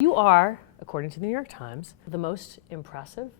You are, according to the New York Times, the most impressive,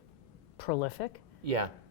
prolific,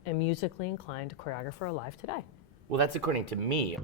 and musically inclined choreographer alive today. Well, that's according to me.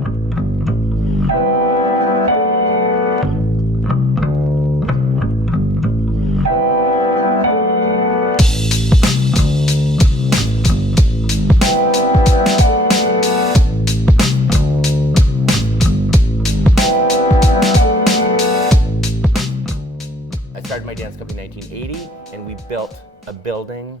I started my dance company in 1980, and we built a building,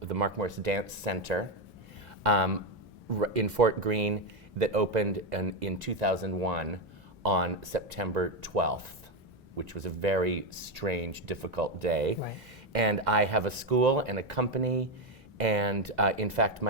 the Mark Morris Dance Center, in Fort Greene that opened in 2001 on September 12th, which was a very strange, difficult day. Right. And I have a school and a company, and in fact,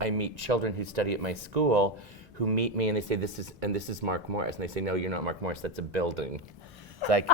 I meet children who study at my school who meet me and they say, this is Mark Morris. And they say, no, you're not Mark Morris, that's a building. It's like,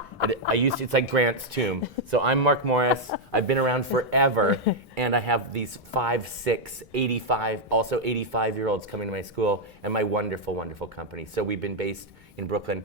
it's like Grant's tomb. So I'm Mark Morris, I've been around forever, and I have these 5, 6, 85, also 85-year-olds coming to my school, and my wonderful, wonderful company. So we've been based in Brooklyn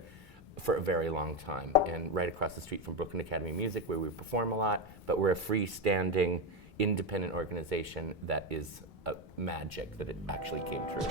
for a very long time, and right across the street from Brooklyn Academy of Music, where we perform a lot, but we're a freestanding, independent organization that is a magic that it actually came true.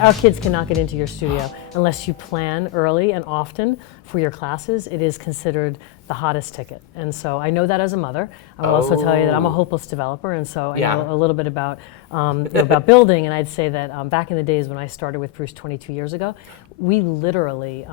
Our kids cannot get into your studio unless you plan early and often for your classes. It is considered the hottest ticket. And so I know that as a mother. I will also tell you that I'm a hopeless developer, and so I know a little bit about, about building. And I'd say that back in the days when I started with Bruce 22 years ago, we literally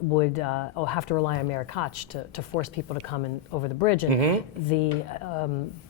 would have to rely on Mayor Koch to force people to come in over the bridge. And the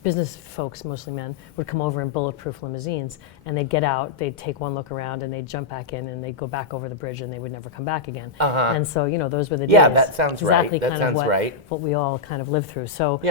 business folks, mostly men, would come over in bulletproof limousines, and they'd get out, they'd take one look around, and they'd jump back in, and they'd go back over the bridge, and they would never come back again. And so, those were the days. Yeah, that sounds exactly right. That kind of sounds right. what we all kind of lived through. So,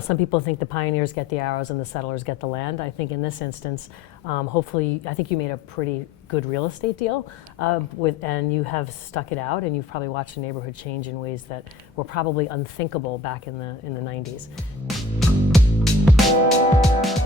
some people think the pioneers get the arrows and the settlers get the land. I think in this instance, hopefully, I think you made a pretty good real estate deal and you have stuck it out, and you've probably watched the neighborhood change in ways that were probably unthinkable back in the 90s.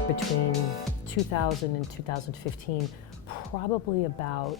Between 2000 and 2015, probably about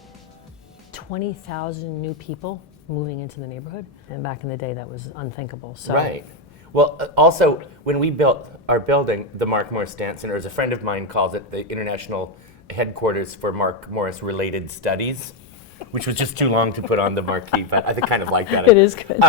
20,000 new people moving into the neighborhood, and back in the day that was unthinkable. So. Right. Well, also, when we built our building, the Mark Morris Dance Center, as a friend of mine calls it, the international headquarters for Mark Morris related studies, which was just too long to put on the marquee, but I kind of like that. It is good.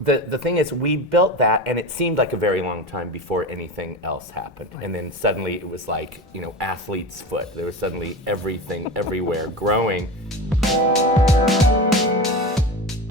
The thing is, we built that, and it seemed like a very long time before anything else happened. Right. And then suddenly it was like, athlete's foot. There was suddenly everything everywhere growing.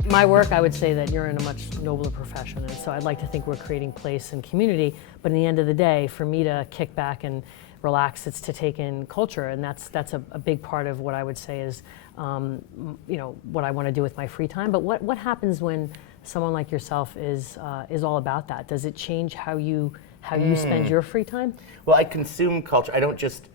My work, I would say that you're in a much nobler profession, and so I'd like to think we're creating place and community, but in the end of the day, for me to kick back and relax, it's to take in culture, and that's a big part of what I would say is, what I want to do with my free time. But what happens when someone like yourself is all about that? Does it change how you spend your free time? Well, I consume culture. I don't just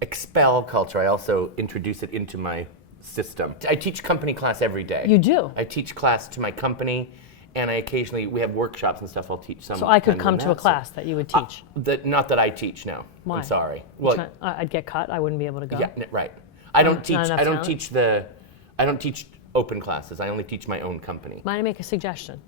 expel culture. I also introduce it into my system. I teach company class every day. You do? I teach class to my company, and we have workshops and stuff. I'll teach some. So I could come to a class that you would teach? Not that I teach, no. Why? I'm sorry. Well, I'd get cut. I wouldn't be able to go. Yeah, right. I don't teach open classes. I only teach my own company. Might I make a suggestion?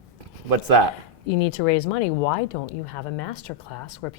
What's that? You need to raise money. Why don't you have a master class where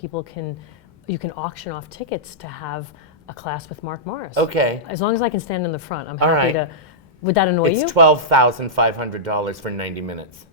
you can auction off tickets to have a class with Mark Morris? Okay. As long as I can stand in the front, I'm happy to. Would that annoy you? It's $12,500 for 90 minutes.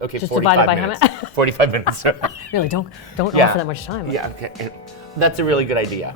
Okay, just 45 divided by minutes. how much? 45 minutes. Really, don't offer that much time. Yeah, okay. That's a really good idea.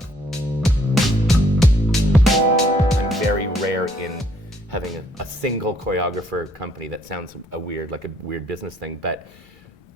I'm very rare in having a single choreographer company. That sounds like a weird business thing, but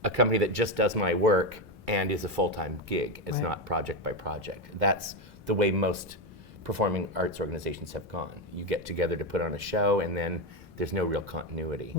a company that just does my work and is a full-time gig. It's not project by project. That's the way most performing arts organizations have gone. You get together to put on a show, and then there's no real continuity.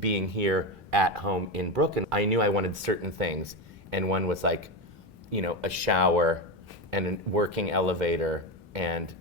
Being here at home in Brooklyn, I knew I wanted certain things, and one was like, a shower and a working elevator and,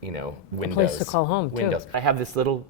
windows. A place to call home, windows. Too. I have this little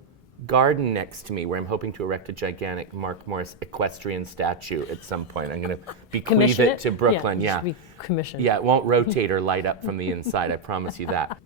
garden next to me where I'm hoping to erect a gigantic Mark Morris equestrian statue at some point. I'm going to bequeath it to Brooklyn. Yeah, it should be commissioned. Yeah, it won't rotate or light up from the inside, I promise you that.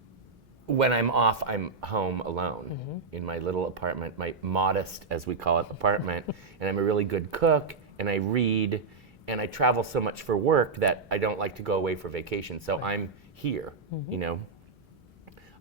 when I'm off, I'm home alone in my little apartment, my modest, as we call it, apartment. And I'm a really good cook, and I read, and I travel so much for work that I don't like to go away for vacation. So I'm here, you know.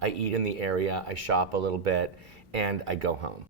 I eat in the area, I shop a little bit, and I go home.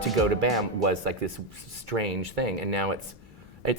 To go to BAM was like this strange thing, and now it's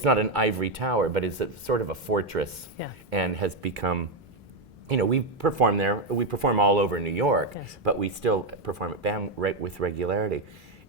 not an ivory tower, but it's sort of a fortress, and has become, you know, we perform there, we perform all over New York, but we still perform at BAM with regularity.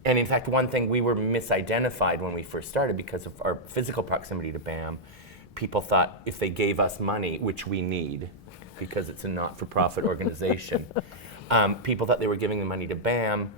And in fact, one thing, we were misidentified when we first started because of our physical proximity to BAM. People thought if they gave us money, which we need, because it's a not-for-profit organization, people thought they were giving the money to BAM.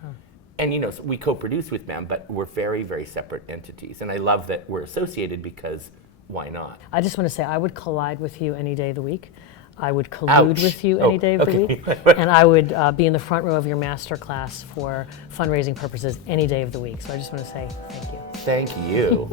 And you know, so we co-produce with BAM, but we're very, very separate entities. And I love that we're associated because why not? I just want to say I would collide with you any day of the week. I would collude with you any day of the week. And I would be in the front row of your master class for fundraising purposes any day of the week. So I just want to say thank you. Thank you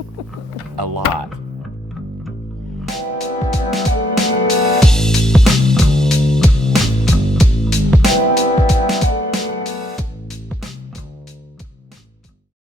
a lot.